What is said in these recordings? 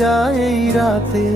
যায় এই রাতে।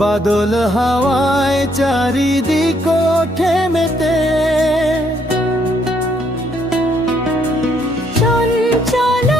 বাদল হাওয়ায় চারিদিক ওঠে মেতে। চঞ্চল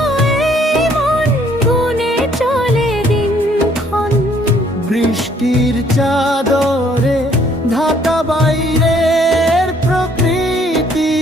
এই মন গুনে চলে দিনক্ষণ। বৃষ্টির চাদরে ঢাকা বাইরের প্রকৃতি,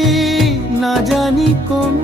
না জানি কোন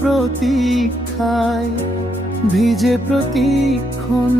প্রতীক্ষায় ভিজে প্রতিক্ষণ।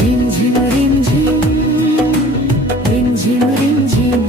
রিমঝিম রিমঝিম রিমঝিম রিমঝিম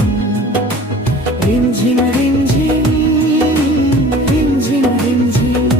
রিমঝিম রিমঝিম রিমঝিম রিমঝিম।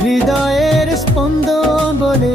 হৃদয়ের স্পন্দন বলে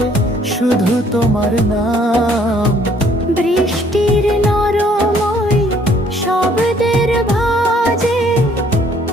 শুধু তোমার নাম। বৃষ্টির নরময় শব্দের ভাজে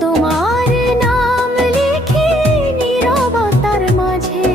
তোমার নাম লিখি নীরবতার মাঝে।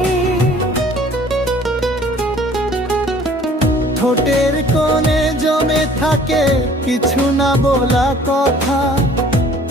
ঠোঁটের কোণে জমে থাকে কিছু না বলা কথা।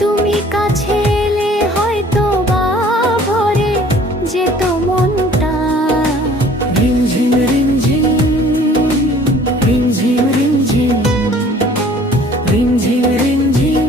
তুমি কাছে এলে হয়তো বা ভরে যেত মনটা। রিমঝিম রিমঝিম রিমঝিম রিমঝিম রিমঝিম রিমঝিম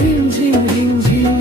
রিমঝিম রিমঝিম।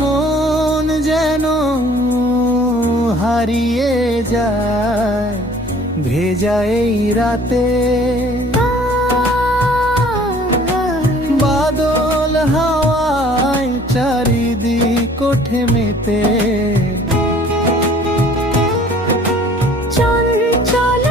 মন যেন হারিয়ে যায় ভেজা এই রাতে। বাদল হাওয়ায় চারিদিক ওঠে মেতে। চঞ্চল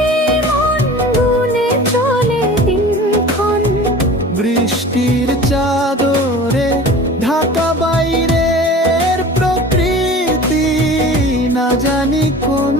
এই মন গুনে চলে দিনক্ষণ। বৃষ্টির চাদরে ঢাকা বাইরের প্রকৃতি, না জানি কোন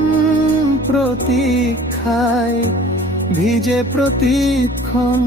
প্রতীক্ষায় ভিজে প্রতিক্ষণ।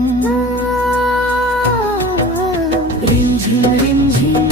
রিমঝিম রিমঝিম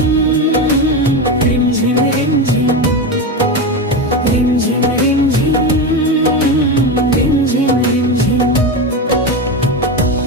রিমঝিম রিমঝিম রিমঝিম রিমঝিম রিমঝিম রিমঝিম।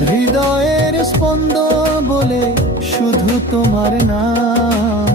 হৃদয়ের স্পন্দন বলে শুধু তোমার নাম।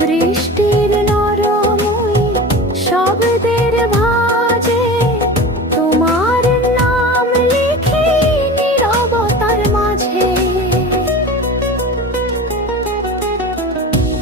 বৃষ্টির নরময় শব্দের ভাজে তোমার নাম লিখি নীরবতার মাঝে।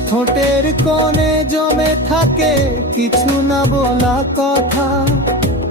ঠোঁটের কোণে জমে থাকে কিছু না বলা কথা।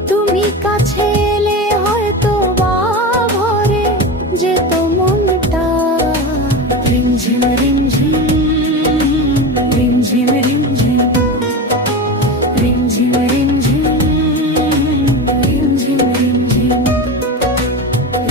তুমি কাছে এলে হয়তো বা ভরে যেত মনটা। রিমঝিম রিমঝিম রিমঝিম রিমঝিম রিমঝিম রিমঝিম রিমঝিম রিমঝিম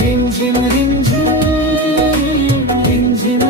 রিমঝিম রিমঝিম রিমঝিম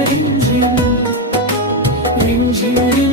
রিমঝিম রিমঝিম।